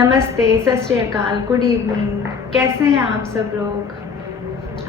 नमस्ते, सत श्री अकाल, गुड इवनिंग। कैसे हैं आप सब लोग?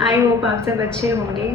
आई होप आप सब अच्छे होंगे।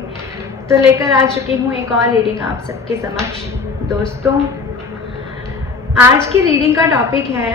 तो लेकर आ चुकी हूँ एक और रीडिंग आप सबके समक्ष। दोस्तों, आज की रीडिंग का टॉपिक है,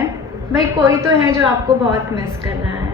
भाई कोई तो है जो आपको बहुत मिस कर रहा है।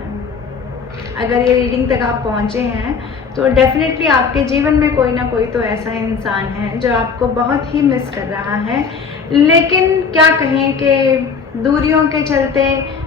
अगर ये रीडिंग तक आप पहुँचे हैं तो डेफिनेटली आपके जीवन में कोई ना कोई तो ऐसा इंसान है जो आपको बहुत ही मिस कर रहा है। लेकिन क्या कहें कि दूरियों के चलते,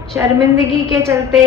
शर्मिंदगी के चलते,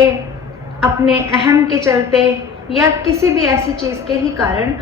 अपने अहम के चलते या किसी भी ऐसी चीज़ के ही कारण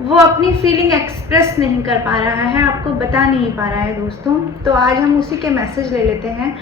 वो अपनी फीलिंग एक्सप्रेस नहीं कर पा रहा है, आपको बता नहीं पा रहा है। दोस्तों, तो आज हम उसी के मैसेज ले लेते हैं।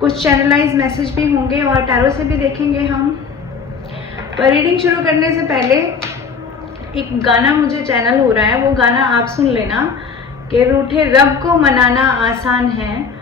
कुछ चैनलाइज मैसेज भी होंगे और टैरो से भी देखेंगे हम। पर रीडिंग शुरू करने से पहले एक गाना मुझे चैनल हो रहा है, वो गाना आप सुन लेना कि रूठे रब को मनाना आसान है,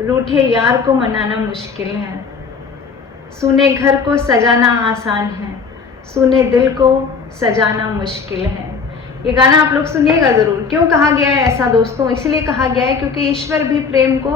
रूठे यार को मनाना मुश्किल है। सुने घर को सजाना आसान है, सुने दिल को सजाना मुश्किल है। ये गाना आप लोग सुनिएगा ज़रूर। क्यों कहा गया है ऐसा दोस्तों? इसलिए कहा गया है क्योंकि ईश्वर भी प्रेम को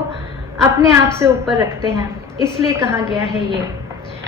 अपने आप से ऊपर रखते हैं, इसलिए कहा गया है ये।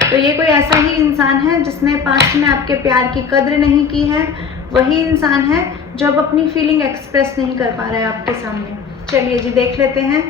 तो ये कोई ऐसा ही इंसान है जिसने पास्ट में आपके प्यार की कद्र नहीं की है, वही इंसान है जो अब अपनी फीलिंग एक्सप्रेस नहीं कर पा रहा है आपके सामने। चलिए जी, देख लेते हैं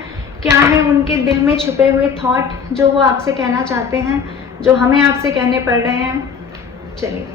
क्या है उनके दिल में छुपे हुए थॉट जो वो आपसे कहना चाहते हैं, जो हमें आपसे कहने पड़ रहे हैं। चलिए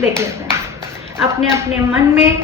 देख लेते हैं। अपने अपने मन में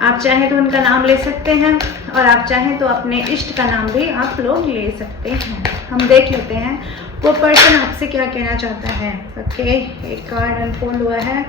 आप चाहें तो उनका नाम ले सकते हैं और आप चाहें तो अपने इष्ट का नाम भी आप लोग ले सकते हैं। हम देख लेते हैं वो पर्सन आपसे क्या कहना चाहता है। ओके, एक कार्ड अनफोल्ड हुआ है।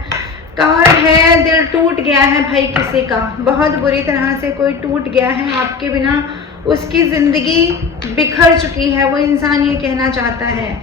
कार्ड है दिल टूट गया है भाई किसी का, बहुत बुरी तरह से कोई टूट गया है आपके बिना, उसकी ज़िंदगी बिखर चुकी है। वो इंसान ये कहना चाहता है,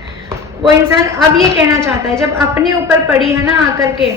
वो इंसान अब ये कहना चाहता है, जब अपने ऊपर पड़ी है ना आकर के,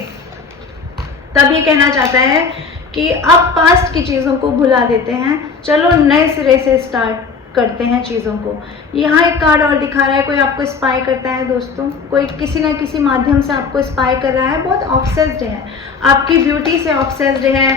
तब ये कहना चाहता है कि अब पास्ट की चीज़ों को भुला देते हैं, चलो नए सिरे से स्टार्ट करते हैं चीज़ों को। यहाँ एक कार्ड और दिखा रहा है, कोई आपको स्पाई करता है दोस्तों, कोई किसी ना किसी माध्यम से आपको स्पाई कर रहा है, बहुत ऑब्सेस्ड है, आपकी ब्यूटी से ऑब्सेस्ड है,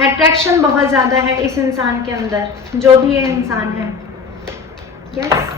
अट्रैक्शन बहुत ज़्यादा है इस इंसान के अंदर, जो भी ये इंसान है। यस,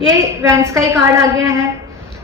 ये वेंस का ही कार्ड आ गया है।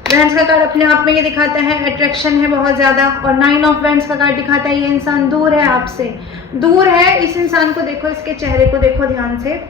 वेंस का कार्ड अपने आप में ये दिखाता है अट्रैक्शन है बहुत ज़्यादा, और 9 ऑफ वेंस का कार्ड दिखाता है ये इंसान दूर है आपसे, दूर है। इस इंसान को देखो, इसके चेहरे को देखो ध्यान से।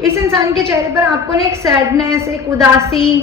इस इंसान के चेहरे पर आपको ना एक सैडनेस, एक उदासी,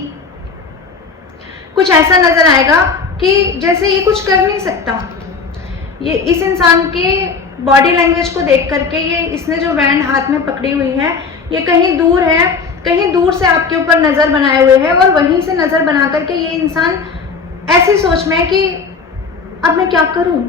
कुछ ऐसा नजर आएगा कि जैसे ये कुछ कर नहीं सकता। ये इस इंसान के बॉडी लैंग्वेज को देख करके, ये इसने जो बैंड हाथ में पकड़ी हुई है, ये कहीं दूर है, कहीं दूर से आपके ऊपर नज़र बनाए हुए है, और वहीं से नज़र बना करके ये इंसान ऐसी सोच में है कि अब मैं क्या करूं,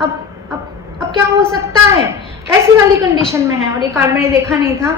अब क्या हो सकता है, ऐसी वाली कंडीशन में है। और ये कार्ड मैंने देखा नहीं था,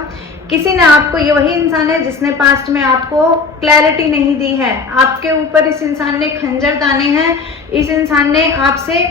किसी ने आपको, ये वही इंसान है जिसने पास्ट में आपको क्लैरिटी नहीं दी है, आपके ऊपर इस इंसान ने खंजर ताने हैं, इस इंसान ने आपसे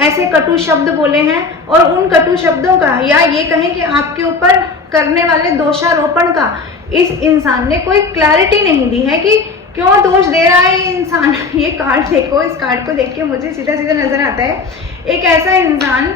ऐसे कटु शब्द बोले हैं, और उन कटु शब्दों का, या ये कहें कि आपके ऊपर करने वाले दोषारोपण का इस इंसान ने कोई क्लैरिटी नहीं दी है कि क्यों दोष दे रहा है ये इंसान। ये कार्ड देखो, इस कार्ड को देख के मुझे सीधा सीधा नजर आता है एक ऐसा इंसान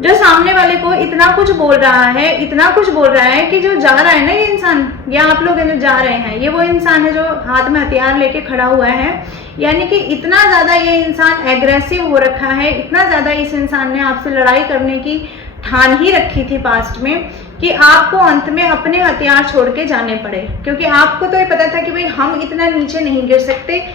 जो सामने वाले को इतना कुछ बोल रहा है, इतना कुछ बोल रहा है कि जो जा रहा है ना ये इंसान, या आप लोग हैं जो जा रहे हैं, ये वो इंसान है जो हाथ में हथियार लेके खड़ा हुआ है। यानी कि इतना ज़्यादा ये इंसान एग्रेसिव हो रखा है, इतना ज़्यादा इस इंसान ने आपसे लड़ाई करने की ठान ही रखी थी पास्ट में, कि आपको अंत में अपने हथियार छोड़ के जाने पड़े। क्योंकि आपको तो ये पता था कि भाई हम इतना नीचे नहीं गिर सकते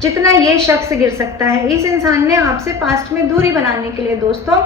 जितना ये शख्स गिर सकता है। इस इंसान ने आपसे पास्ट में दूरी बनाने के लिए दोस्तों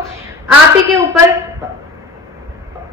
आप ही के ऊपर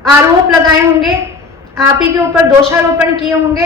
आरोप लगाए होंगे, आप ही के ऊपर दोषारोपण किए होंगे,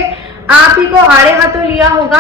आप ही को आड़े हाथों लिया होगा,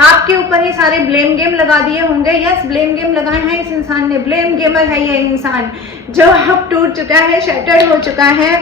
आपके ऊपर ही सारे ब्लेम गेम लगा दिए होंगे। यस, ब्लेम गेम लगाए हैं इस इंसान ने, ब्लेम गेमर है ये इंसान, जो अब टूट चुका है, शैटर्ड हो चुका है,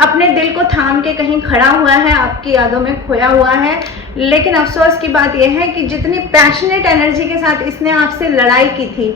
अपने दिल को थाम के कहीं खड़ा हुआ है, आपकी यादों में खोया हुआ है। लेकिन अफसोस की बात यह है कि जितनी पैशनेट एनर्जी के साथ इसने आपसे लड़ाई की थी,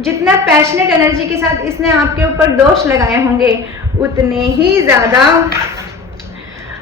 जितना पैशनेट एनर्जी के साथ इसने आपके ऊपर दोष लगाए होंगे, उतने ही ज़्यादा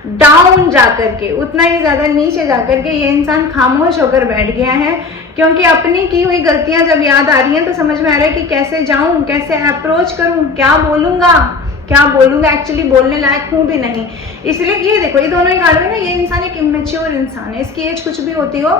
डाउन जाकर के, उतना ही ज़्यादा नीचे जाकर के ये इंसान खामोश होकर बैठ गया है। क्योंकि अपनी की हुई गलतियां जब याद आ रही हैं तो समझ में आ रहा है कि कैसे जाऊं, कैसे अप्रोच करूं, क्या बोलूँगा, क्या बोलूँ, मैं एक्चुअली बोलने लायक हूँ भी नहीं। इसलिए ये देखो, ये दोनों ही कार्ड में ना, ये इंसान एक इमेच्योर इंसान है, इसकी एज कुछ भी होती हो,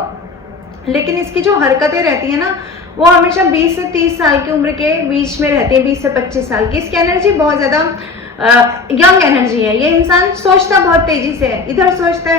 लेकिन इसकी जो हरकतें रहती है ना, वो हमेशा 20 से 30 साल की उम्र के बीच में रहती है, 20 से 25 साल की। इसकी एनर्जी बहुत ज़्यादा यंग एनर्जी है। ये इंसान सोचता बहुत तेजी से है, इधर सोचता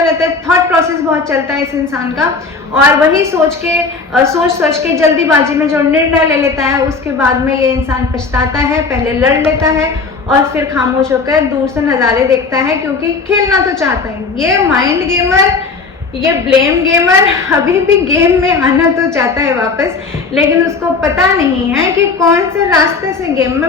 रहता है, थॉट प्रोसेस बहुत चलता है इस इंसान का, और वही सोच के जल्दीबाजी में जो निर्णय ले लेता है, उसके बाद में ये इंसान पछताता है। पहले लड़ लेता है और फिर खामोश होकर दूर से नज़ारे देखता है, क्योंकि खेलना तो चाहता है। ये माइंड गेमर, ये ब्लेम गेमर अभी भी गेम में आना तो चाहता है वापस, लेकिन उसको पता नहीं है कि कौन से रास्ते से गेम में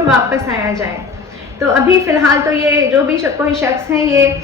वापस आया जाए। तो अभी फिलहाल तो ये जो भी कोई शख्स है, ये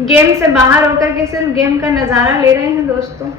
गेम से बाहर होकर के सिर्फ गेम का नज़ारा ले रहे हैं दोस्तों।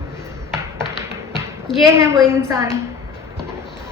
ये है वो इंसान,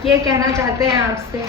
ये कहना चाहते हैं आपसे,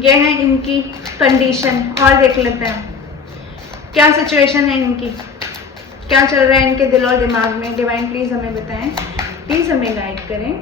ये है इनकी कंडीशन। और देख लेते हैं क्या सिचुएशन है इनकी, क्या चल रहा है इनके दिल और दिमाग में। डिवाइन प्लीज हमें बताएं, प्लीज हमें गाइड करें।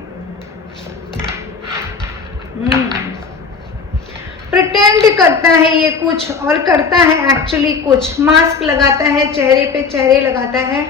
प्रिटेंड करता है ये कुछ और करता है एक्चुअली कुछ। मास्क लगाता है, चेहरे पे चेहरे लगाता है,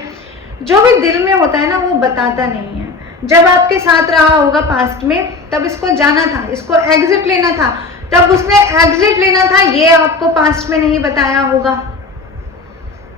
जो भी दिल में होता है ना वो बताता नहीं है। जब आपके साथ रहा होगा पास्ट में, तब इसको जाना था, इसको एग्जिट लेना था, तब उसने एग्जिट लेना था, ये आपको पास्ट में नहीं बताया होगा।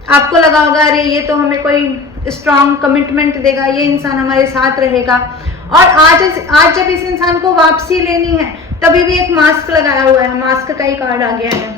आपको लगा होगा अरे ये तो हमें कोई स्ट्रॉन्ग कमिटमेंट देगा, ये इंसान हमारे साथ रहेगा। और आज जब इस इंसान को वापसी लेनी है, तभी भी एक मास्क लगाया हुआ है, मास्क का ही कार्ड आ गया है।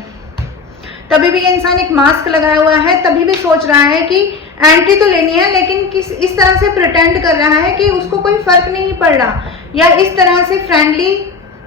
तभी भी ये इंसान एक मास्क लगाया हुआ है, तभी भी सोच रहा है कि एंट्री तो लेनी है, लेकिन इस तरह से प्रिटेंड कर रहा है कि उसको कोई फर्क नहीं पड़ रहा, या इस तरह से फ्रेंडली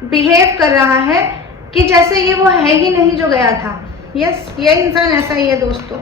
बिहेव कर रहा है कि जैसे ये वो है ही नहीं जो गया था। यस, ये इंसान ऐसा ही है दोस्तों।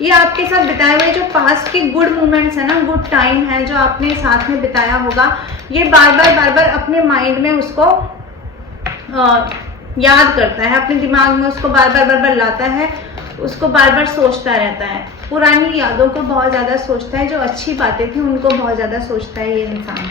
ये आपके साथ बिताए हुए जो पास्ट के गुड मोमेंट्स है ना, गुड टाइम है जो आपने साथ में बिताया होगा, ये बार बार अपने माइंड में उसको याद करता है, अपने दिमाग में उसको बार बार लाता है, उसको बार बार सोचता रहता है। पुरानी यादों को बहुत ज़्यादा सोचता है, जो अच्छी बातें थी उनको बहुत ज़्यादा सोचता है ये इंसान।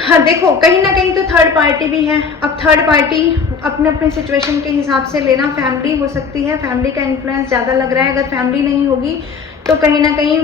हाँ देखो, कहीं ना कहीं तो थर्ड पार्टी भी है। अब थर्ड पार्टी अपने अपने सिचुएशन के हिसाब से लेना। फैमिली हो सकती है, फैमिली का इन्फ्लुएंस ज़्यादा लग रहा है। अगर फैमिली नहीं होगी तो कहीं ना कहीं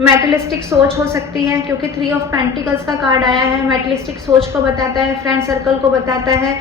मेटलिस्टिक सोच हो सकती है, क्योंकि 3 ऑफ पेंटिकल्स का कार्ड आया है। मेटलिस्टिक सोच को बताता है, फ्रेंड सर्कल को बताता है,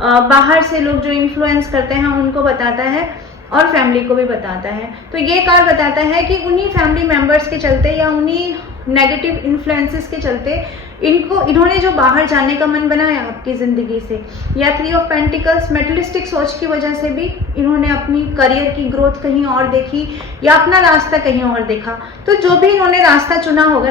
बाहर से लोग जो इन्फ्लुएंस करते हैं उनको बताता है, और फैमिली को भी बताता है। तो ये कार्ड बताता है कि उन्हीं फैमिली मेंबर्स के चलते या उन्हीं नेगेटिव इन्फ्लुएंसेस के चलते इन्होंने जो बाहर जाने का मन बनाया आपकी ज़िंदगी से, या 3 ऑफ पेंटिकल्स मेटलिस्टिक सोच की वजह से भी इन्होंने अपनी करियर की ग्रोथ कहीं और देखी, या अपना रास्ता कहीं और देखा। तो जो भी इन्होंने रास्ता चुना होगा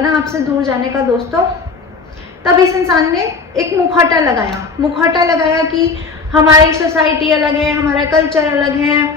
ना आपसे दूर जाने का दोस्तों, तब इस इंसान ने एक मुखौटा लगाया कि हमारी सोसाइटी अलग है, हमारा कल्चर अलग है,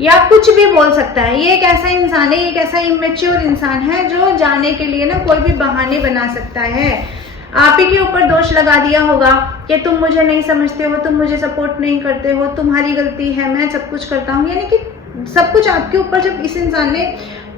या कुछ भी बोल सकता है। ये एक ऐसा इंसान है, एक ऐसा इमेच्योर इंसान है जो जाने के लिए ना कोई भी बहाने बना सकता है। आप ही के ऊपर दोष लगा दिया होगा कि तुम मुझे नहीं समझते हो, तुम मुझे सपोर्ट नहीं करते हो, तुम्हारी गलती है, मैं सब कुछ करता हूँ, यानी कि सब कुछ आपके ऊपर जब इस इंसान ने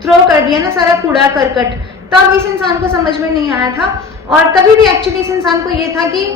थ्रो कर दिया ना सारा कूड़ा करकट, तब इस इंसान को समझ में नहीं आया था। और तभी भी एक्चुअली इस इंसान को ये था कि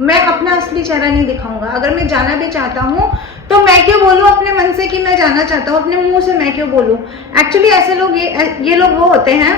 मैं अपना असली चेहरा नहीं दिखाऊंगा। अगर मैं जाना भी चाहता हूँ तो मैं क्यों बोलूँ अपने मन से कि मैं जाना चाहता हूँ, अपने मुंह से मैं क्यों बोलूँ। एक्चुअली ऐसे लोग ये लोग वो होते हैं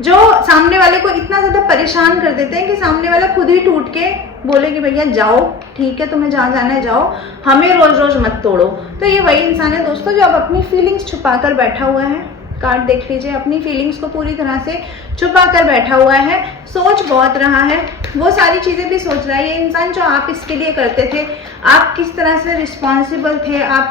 जो सामने वाले को इतना ज़्यादा परेशान कर देते हैं कि सामने वाला खुद ही टूट के बोले कि भैया जाओ, ठीक है, तुम्हें जहाँ जाना है जाओ, हमें रोज रोज मत तोड़ो। तो ये वही इंसान है दोस्तों जो अब अपनी फीलिंग्स छुपा कर बैठा हुआ है। कार्ड देख लीजिए, अपनी फीलिंग्स को पूरी तरह से छुपा कर बैठा हुआ है, सोच बहुत रहा है, वो सारी चीज़ें भी सोच रहा है। ये इंसान जो आप इसके लिए करते थे, आप किस तरह से रिस्पॉन्सिबल थे, आप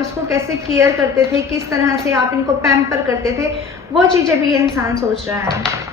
इसको कैसे केयर करते थे, किस तरह से आप इनको पैम्पर करते थे, वो चीज़ें भी ये इंसान सोच रहा है।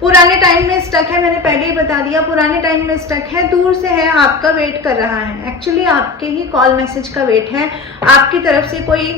पुराने टाइम में स्टक है, मैंने पहले ही बता दिया, पुराने टाइम में स्टक है, दूर से है, आपका वेट कर रहा है। एक्चुअली आपके ही कॉल मैसेज का वेट है, आपकी तरफ से कोई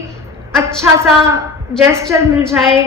अच्छा सा जेस्चर मिल जाए,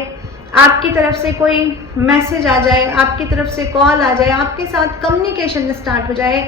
आपकी तरफ से कोई मैसेज आ जाए, आपकी तरफ से कॉल आ जाए, आपके साथ कम्युनिकेशन स्टार्ट हो जाए।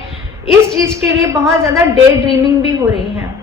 इस चीज़ के लिए बहुत ज़्यादा डे ड्रीमिंग भी हो रही है।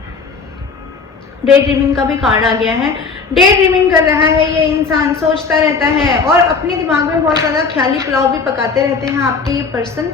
डे ड्रीमिंग का भी कार्ड आ गया है। डे ड्रीमिंग कर रहा है ये इंसान, सोचता रहता है और अपने दिमाग में बहुत ज़्यादा ख्याली पुलाव भी पकाते रहते हैं आपके ये पर्सन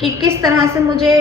कि किस तरह से मुझे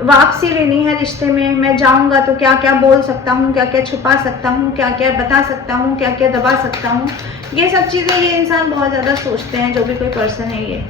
वापसी लेनी है रिश्ते में, मैं जाऊंगा तो क्या क्या बोल सकता हूँ, क्या क्या छुपा सकता हूँ, क्या क्या बता सकता हूँ, क्या क्या दबा सकता हूँ। ये सब चीज़ें ये इंसान बहुत ज़्यादा सोचते हैं, जो भी कोई पर्सन है ये,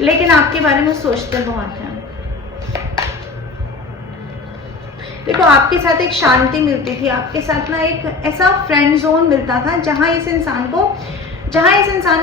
लेकिन आपके बारे में सोचते बहुत हैं। देखो आपके साथ एक शांति मिलती थी, आपके साथ ना एक ऐसा फ्रेंड जोन मिलता था जहाँ इस इंसान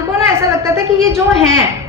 को ना ऐसा लगता था कि ये जो है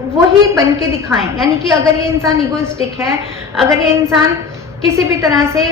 वही बन के दिखाएं। यानी कि अगर ये इंसान इगोइस्टिक है, अगर ये इंसान किसी भी तरह से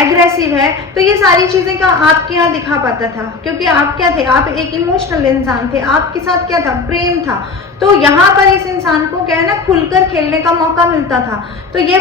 एग्रेसिव है, तो ये सारी चीज़ें क्या आपके यहाँ दिखा पाता था, क्योंकि आप क्या थे, आप एक इमोशनल इंसान थे, आपके साथ क्या था, प्रेम था। तो यहाँ पर इस इंसान को क्या है ना, खुलकर खेलने का मौका मिलता था। तो ये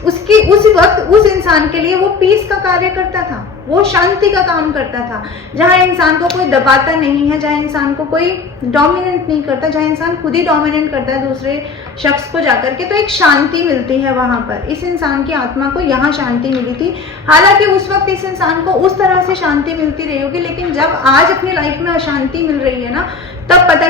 उस वक्त उस इंसान के लिए वो पीस का कार्य करता था, वो शांति का काम करता था, जहाँ इंसान को कोई दबाता नहीं है, जहाँ इंसान को कोई डोमिनेट नहीं करता, जहाँ इंसान खुद ही डोमिनेट करता है दूसरे शख्स को जाकर के। तो एक शांति मिलती है वहाँ पर, इस इंसान की आत्मा को यहाँ शांति मिली थी। हालांकि उस वक्त इस इंसान को उस तरह से शांति मिलती रही होगी, लेकिन जब आज अपनी लाइफ में अशांति मिल रही है ना, तब पता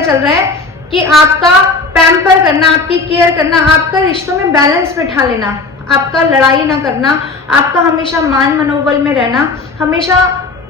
चल रहा है कि आपका पैम्पर करना, आपकी केयर करना, आपका रिश्तों में बैलेंस बैठा लेना, आपका लड़ाई ना करना, आपका हमेशा मान मनोबल में रहना, हमेशा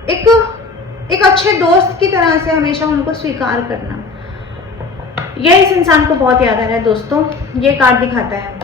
एक अच्छे दोस्त की तरह से हमेशा उनको स्वीकार करना, ये इस इंसान को बहुत याद आ रहा है दोस्तों। ये कार्ड दिखाता है।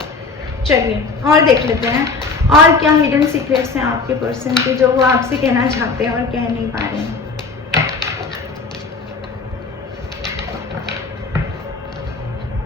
चलिए और देख लेते हैं और क्या हिडन सीक्रेट्स हैं आपके पर्सन के, जो वो आपसे कहना चाहते हैं और कह नहीं पा रहे हैं।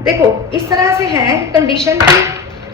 देखो इस तरह से है, कंडीशन की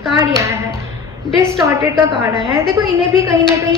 कार्ड आया है, डिस्टॉर्टेड का कार्ड आया है। देखो इन्हें भी कहीं ना कहीं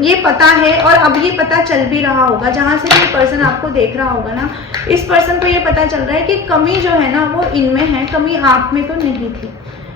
ये पता है, और अब ये पता चल भी रहा होगा, जहाँ से भी पर्सन आपको देख रहा होगा ना, इस पर्सन को ये पता चल रहा है कि कमी जो है ना वो इनमें है, कमी आप में तो नहीं थी।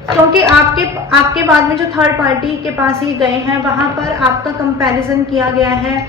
क्योंकि आपके बाद में जो थर्ड पार्टी के पास ही गए हैं, वहाँ पर आपका कंपैरिजन किया गया है,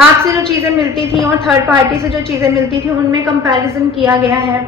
आपसे जो चीज़ें मिलती थी और थर्ड पार्टी से जो चीज़ें मिलती थी उनमें कंपैरिजन किया गया है।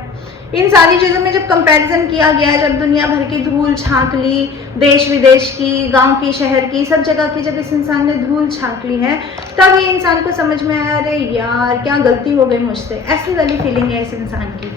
इन सारी चीज़ों में जब कंपैरिजन किया गया है, जब दुनिया भर की धूल छांक ली, देश विदेश की, गांव की, शहर की, सब जगह की जब इस इंसान ने धूल छांक ली है, तब ये इंसान को समझ में आया, अरे यार क्या गलती हो गई मुझसे, ऐसी वाली फीलिंग है इस इंसान की।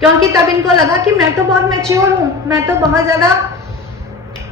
क्योंकि तब इनको लगा कि मैं तो बहुत मैच्योर हूँ, मैं तो बहुत ज़्यादा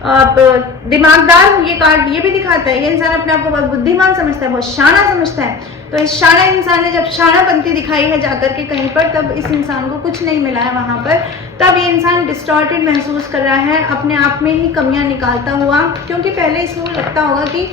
दिमागदार हूँ। ये कार्ड ये भी दिखाता है, ये इंसान अपने आप को बहुत बुद्धिमान समझता है, बहुत शाना समझता है। तो इस शाना इंसान ने जब शानापंती दिखाई है जाकर के कहीं पर, तब इस इंसान को कुछ नहीं मिला है वहाँ पर। तब ये इंसान डिस्टॉर्टेड महसूस कर रहा है, अपने आप में ही कमियां निकालता हुआ, क्योंकि पहले इसको लगता होगा कि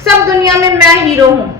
सब दुनिया में मैं हीरो हूँ,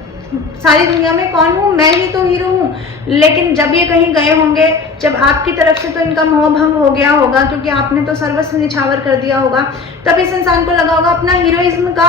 सारी दुनिया में कौन हूँ, मैं ही तो हीरो हूँ। लेकिन जब ये कहीं गए होंगे, जब आपकी तरफ से तो इनका मोह भंग हो गया होगा, क्योंकि आपने तो सर्वस्व निछावर कर दिया होगा, तब इस इंसान को लगा होगा अपना हीरोइज्म का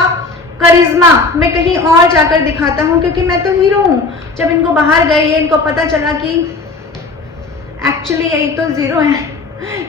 करिश्मा मैं कहीं और जाकर दिखाता हूँ, क्योंकि मैं तो हीरो हूँ। जब इनको बाहर गए, इनको पता चला कि एक्चुअली यही तो जीरो है,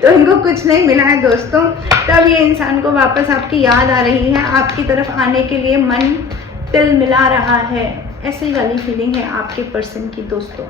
तो इनको कुछ नहीं मिला है दोस्तों। तब ये इंसान को वापस आपकी याद आ रही है, आपकी तरफ आने के लिए मन तिल मिला रहा है, ऐसी वाली फीलिंग है आपके पर्सन की दोस्तों।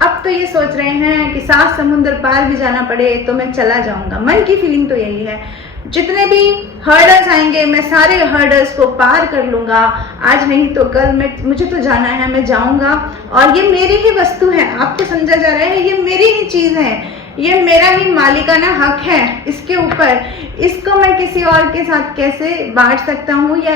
अब तो ये सोच रहे हैं कि 7 समुद्र पार भी जाना पड़े तो मैं चला जाऊंगा। मन की फीलिंग तो यही है, जितने भी हर्डल्स आएंगे मैं सारे हर्डल्स को पार कर लूंगा, आज नहीं तो कल मुझे तो जाना है, मैं जाऊंगा। और ये मेरी ही वस्तु है, आपको समझा जा रहा है, ये मेरी ही चीज है, ये मेरा ही मालिकाना हक है इसके ऊपर। इसको मैं किसी और के साथ कैसे बांट सकता हूँ, या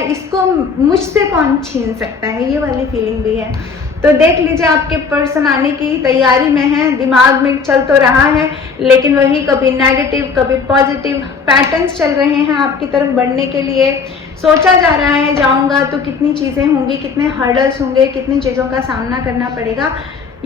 इसको मुझसे कौन छीन सकता है, ये वाली फीलिंग भी है। तो देख लीजिए आपके पर्सन आने की तैयारी में है, दिमाग में चल तो रहा है, लेकिन वही कभी नेगेटिव कभी पॉजिटिव पैटर्न्स चल रहे हैं आपकी तरफ बढ़ने के लिए। सोचा जा रहा है जाऊंगा तो कितनी चीज़ें होंगी, कितने हर्डल्स होंगे, कितनी चीज़ों का सामना करना पड़ेगा,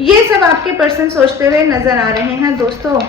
ये सब आपके पर्सन सोचते हुए नजर आ रहे हैं दोस्तों।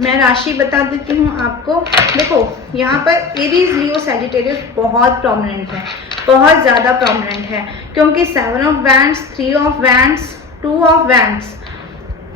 मैं राशि बता देती हूँ आपको। देखो यहाँ पर एरीज, लियो, सैजिटेरियस बहुत प्रोमिनेंट है, बहुत ज़्यादा प्रोमिनेंट है, क्योंकि 7 of wands, 3 of wands, 2 of wands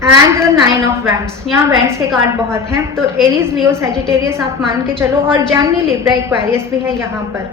and 9 of wands, यहाँ वैंड्स के कार्ड बहुत हैं। तो एरीज, लियो, सैजिटेरियस आप मान के चलो, और जेमिनी, लिब्रा, एक्वेरियस भी है यहाँ पर,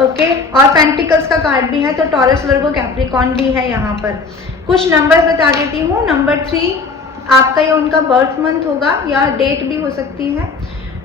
ओके। और पेंटिकल्स का कार्ड भी है, तो टॉरस, वर्गो, कैप्रिकॉन भी है यहाँ पर। कुछ नंबर्स बता देती हूँ। नंबर 3 आपका या उनका बर्थ मंथ होगा, या डेट भी हो सकती है,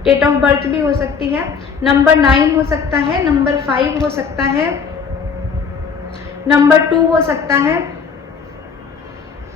डेट ऑफ बर्थ भी हो सकती है, नंबर 9 हो सकता है, नंबर 5 हो सकता है, नंबर 2 हो सकता है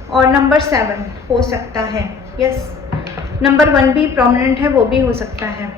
और नंबर 7 हो सकता है। यस, नंबर 1 भी प्रोमिनेंट है, वो भी हो सकता है।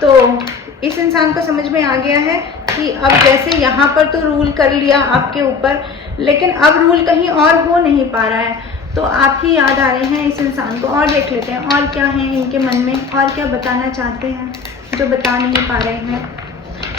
तो इस इंसान को समझ में आ गया है कि अब जैसे यहाँ पर तो रूल कर लिया आपके ऊपर, लेकिन अब रूल कहीं और हो नहीं पा रहा है, तो आप ही याद आ रहे हैं इस इंसान को। और देख लेते हैं और क्या है इनके मन में, और क्या बताना चाहते हैं जो बता नहीं पा रहे हैं।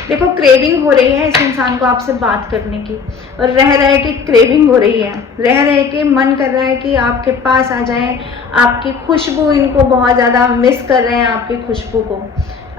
देखो, क्रेविंग हो रही है इस इंसान को आपसे बात करने की, और रह के क्रेविंग हो रही है, रह के मन कर रहा है कि आपके पास आ जाए, आपकी खुशबू, इनको बहुत ज़्यादा मिस कर रहे हैं आपकी खुशबू को।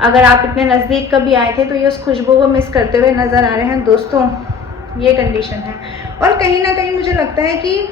अगर आप इतने नज़दीक कभी आए थे तो ये उस खुशबू को मिस करते हुए नज़र आ रहे हैं दोस्तों, ये कंडीशन है। और कहीं ना कहीं मुझे लगता है कि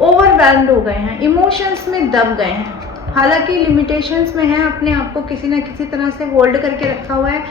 ओवरवेल्म्ड हो गए हैं, इमोशंस में दब गए हैं। हालांकि लिमिटेशंस में है, अपने आप को किसी न किसी तरह से होल्ड करके रखा हुआ है।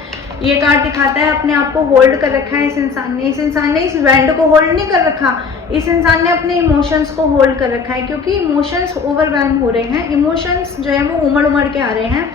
ये कार्ड दिखाता है अपने आप को होल्ड कर रखा है इस इंसान ने। इस इंसान ने इस बैंड को होल्ड नहीं कर रखा, इस इंसान ने अपने इमोशंस को होल्ड कर रखा है, क्योंकि इमोशंस ओवरवेल्म हो रहे हैं। इमोशंस जो है वो उमड़ के आ रहे हैं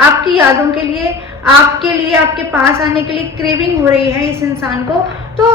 आपकी यादों के लिए, आपके लिए, आपके पास आने के लिए क्रेविंग हो रही है इस इंसान को। तो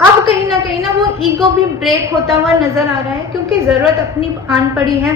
अब कहीं ना वो ईगो भी ब्रेक होता हुआ नजर आ रहा है, क्योंकि जरूरत अपनी आन पड़ी है।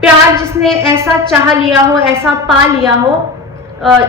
प्यार जिसने ऐसा चाह लिया हो, ऐसा पा लिया हो,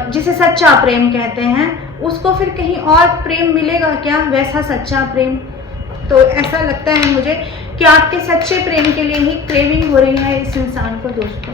जिसे सच्चा प्रेम कहते हैं, उसको फिर कहीं और प्रेम मिलेगा क्या, वैसा सच्चा प्रेम? तो ऐसा लगता है मुझे कि आपके सच्चे प्रेम के लिए ही क्रेविंग हो रही है इस इंसान को दोस्तों।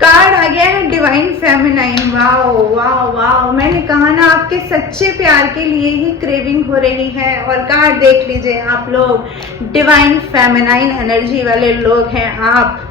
कार्ड आ गया है divine feminine. Wow wow wow, मैंने कहा ना आपके सच्चे प्यार के लिए ही क्रेविंग हो रही है। और कार्ड देख लीजिए आप लोग, डिवाइन फेमिनाइन एनर्जी वाले लोग हैं आप।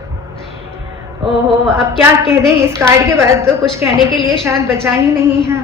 ओहो, अब क्या कह दें, इस कार्ड के बाद तो कुछ कहने के लिए शायद बचा ही नहीं है।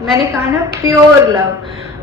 मैंने कहा ना, प्योर लव,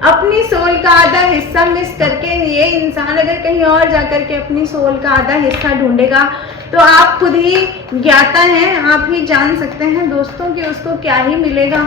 अपनी सोल का आधा हिस्सा मिस करके ये इंसान अगर कहीं और जाकर के अपनी सोल का आधा हिस्सा ढूंढेगा तो आप खुद ही ज्ञाता हैं, आप ही जान सकते हैं दोस्तों कि उसको क्या ही मिलेगा,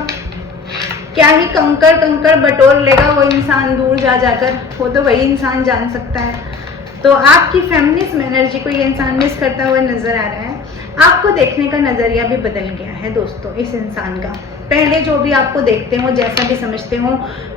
क्या ही कंकड़ बटोर लेगा वो इंसान दूर जाकर, वो तो वही इंसान जान सकता है। तो आपकी फेमिनिज्म एनर्जी को ये इंसान मिस करता हुआ नजर आ रहा है। आपको देखने का नजरिया भी बदल गया है दोस्तों इस इंसान का। पहले जो भी आपको देखते हो, जैसा भी समझते हो,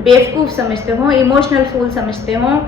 बेवकूफ़ समझते हो, इमोशनल फूल समझते हो,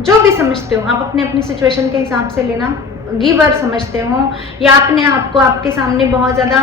जो भी समझते हो आप अपने सिचुएशन के हिसाब से लेना, गिवर समझते हो, या अपने आप को आपके सामने बहुत ज़्यादा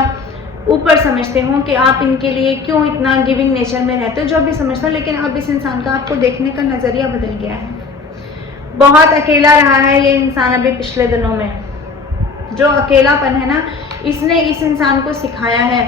ऊपर समझते हो कि आप इनके लिए क्यों इतना गिविंग नेचर में रहते हो, जो भी समझते हो। लेकिन अब इस इंसान का आपको देखने का नज़रिया बदल गया है। बहुत अकेला रहा है ये इंसान अभी पिछले दिनों में। जो अकेलापन है ना, इसने इस इंसान को सिखाया है,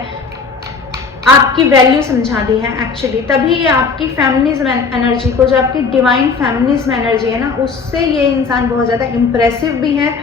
आपकी वैल्यू समझा दी है एक्चुअली। तभी ये आपकी फेमिनिज्म एनर्जी को, जो आपकी डिवाइन फेमिनिज्म एनर्जी है ना, उससे ये इंसान बहुत ज़्यादा इम्प्रेसिव भी है,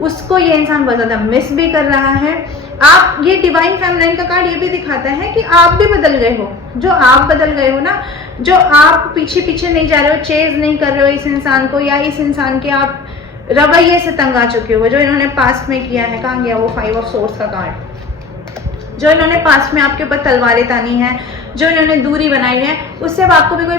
उसको ये इंसान बहुत ज़्यादा मिस भी कर रहा है। आप, ये डिवाइन फेमिनाइन का कार्ड ये भी दिखाता है कि आप भी बदल गए हो। जो आप बदल गए हो ना, जो आप पीछे नहीं जा रहे हो, चेज नहीं कर रहे हो इस इंसान को, या इस इंसान के आप रवैये से तंग आ चुके हो, जो इन्होंने पास्ट में किया है। कहाँ गया वो 5 ऑफ सोर्स का कार्ड? जो इन्होंने पास्ट में आपके ऊपर तलवारें तानी है, जो इन्होंने दूरी बनाई है, उससे अब आपको भी कोई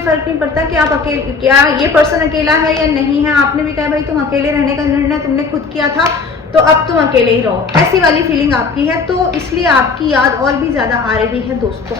फर्क नहीं पड़ता कि आप अकेले, क्या ये पर्सन अकेला है या नहीं है। आपने भी कहा भाई तुम अकेले रहने का निर्णय तुमने खुद किया था, तो अब तुम अकेले ही रहो, ऐसी वाली फीलिंग आपकी है। तो इसलिए आपकी याद और भी ज़्यादा आ रही है दोस्तों।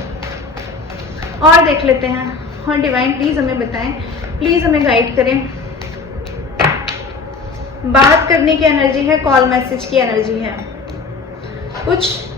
और देख लेते हैं, और डिवाइन प्लीज़ हमें बताएं, प्लीज़ हमें गाइड करें। बात करने की एनर्जी है, कॉल मैसेज की एनर्जी है कुछ।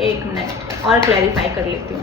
एक मिनट और क्लैरिफाई कर लेती हूँ।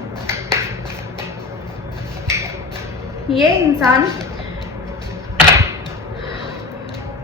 ये इंसान,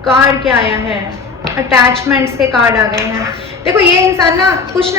कार्ड क्या आया है, अटैचमेंट्स के कार्ड आ गए हैं। देखो, ये इंसान ना कुछ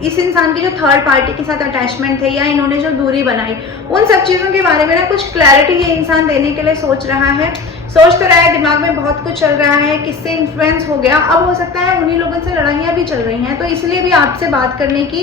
इस इंसान की जो थर्ड पार्टी के साथ अटैचमेंट थे, या इन्होंने जो दूरी बनाई, उन सब चीज़ों के बारे में ना कुछ क्लैरिटी ये इंसान देने के लिए सोच रहा है। सोच तो रहा है, दिमाग में बहुत कुछ चल रहा है, किससे इन्फ्लुएंस हो गया। अब हो सकता है उन्हीं लोगों से लड़ाइयाँ भी चल रही हैं, तो इसलिए भी आपसे बात करने की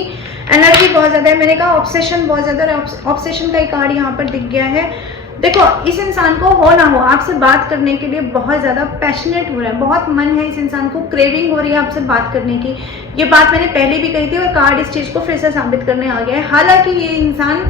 एनर्जी बहुत ज़्यादा है। मैंने कहा ऑब्सेशन बहुत ज़्यादा, ऑब्सेशन का एक कार्ड यहाँ पर दिख गया है। देखो, इस इंसान को हो ना हो आपसे बात करने के लिए बहुत ज़्यादा पैशनेट हो रहा है, बहुत मन है इस इंसान को, क्रेविंग हो रही है आपसे बात करने की। ये बात मैंने पहले भी कही थी और कार्ड इस चीज़ को फिर से साबित करने आ गया है। हालांकि ये इंसान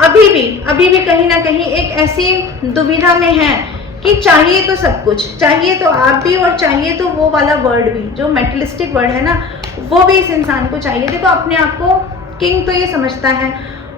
अभी भी कहीं ना कहीं एक ऐसी दुविधा में है कि चाहिए तो सब कुछ, चाहिए तो आप भी और चाहिए तो वो वाला वर्ड भी, जो मेटलिस्टिक वर्ड है ना, वो भी इस इंसान को चाहिए। देखो अपने आप को किंग तो ये समझता है,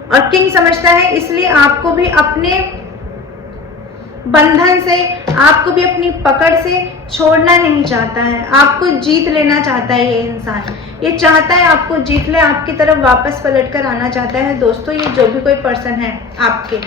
और किंग समझता है इसलिए आपको भी अपने बंधन से, आपको भी अपनी पकड़ से छोड़ना नहीं चाहता है, आपको जीत लेना चाहता है। ये इंसान ये चाहता है आपको जीत ले, आपकी तरफ वापस पलट कर आना चाहता है। दोस्तों ये जो भी कोई पर्सन है आपके,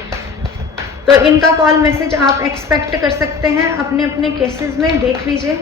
तो इनका कॉल मैसेज आप एक्सपेक्ट कर सकते हैं अपने अपने केसेस में। देख लीजिए,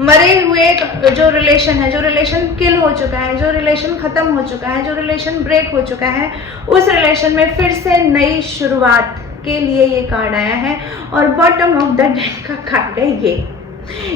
मरे हुए जो रिलेशन है, जो रिलेशन किल हो चुका है, जो रिलेशन खत्म हो चुका है, जो रिलेशन ब्रेक हो चुका है, उस रिलेशन में फिर से नई शुरुआत के लिए ये कार्ड आया है। और बॉटम ऑफ द डेक का कार्ड है ये,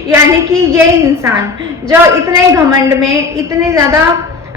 यानी कि ये इंसान जो इतने घमंड में, इतने ज्यादा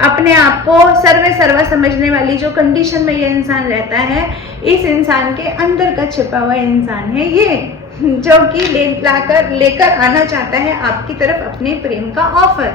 अपने आप को सर्वे सर्वा समझने वाली जो कंडीशन में ये इंसान रहता है, इस इंसान के अंदर का छिपा हुआ इंसान है ये, जो कि लेकर आना चाहता है आपकी तरफ अपने प्रेम का ऑफर।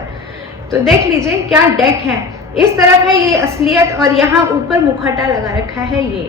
तो देख लीजिए क्या डेक है, इस तरफ है ये असलियत, और यहाँ ऊपर मुखौटा लगा रखा है ये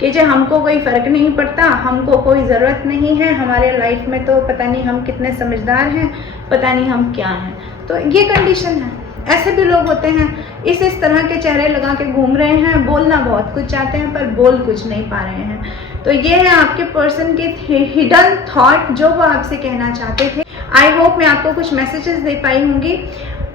कि जो हमको कोई फर्क नहीं पड़ता, हमको कोई ज़रूरत नहीं है, हमारे लाइफ में तो पता नहीं हम कितने समझदार हैं, पता नहीं हम क्या हैं। तो ये कंडीशन है। ऐसे भी लोग होते हैं, इस तरह के चेहरे लगा के घूम रहे हैं, बोलना बहुत कुछ चाहते हैं पर बोल कुछ नहीं पा रहे हैं। तो ये है आपके पर्सन के हिडन थॉट जो वो आपसे कहना चाहते थे। आई होप मैं आपको कुछ मैसेजेस दे पाई होंगी।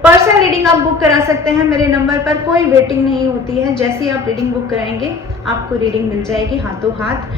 पर्सनल रीडिंग आप बुक करा सकते हैं मेरे नंबर पर, कोई वेटिंग नहीं होती है। जैसे ही आप रीडिंग बुक कराएंगे आपको रीडिंग मिल जाएगी हाथों हाथ,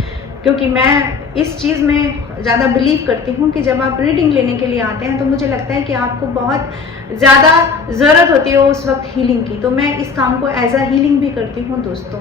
क्योंकि मैं इस चीज़ में ज़्यादा बिलीव करती हूँ कि जब आप रीडिंग लेने के लिए आते हैं तो मुझे लगता है कि आपको बहुत ज़्यादा ज़रूरत होती है उस वक्त हीलिंग की, तो मैं इस काम को एज अ हीलिंग भी करती हूँ दोस्तों।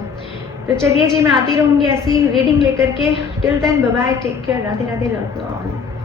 तो चलिए जी, मैं आती रहूँगी ऐसी रीडिंग लेकर के। Till then bye bye, take care, Radhe Radhe, love you all.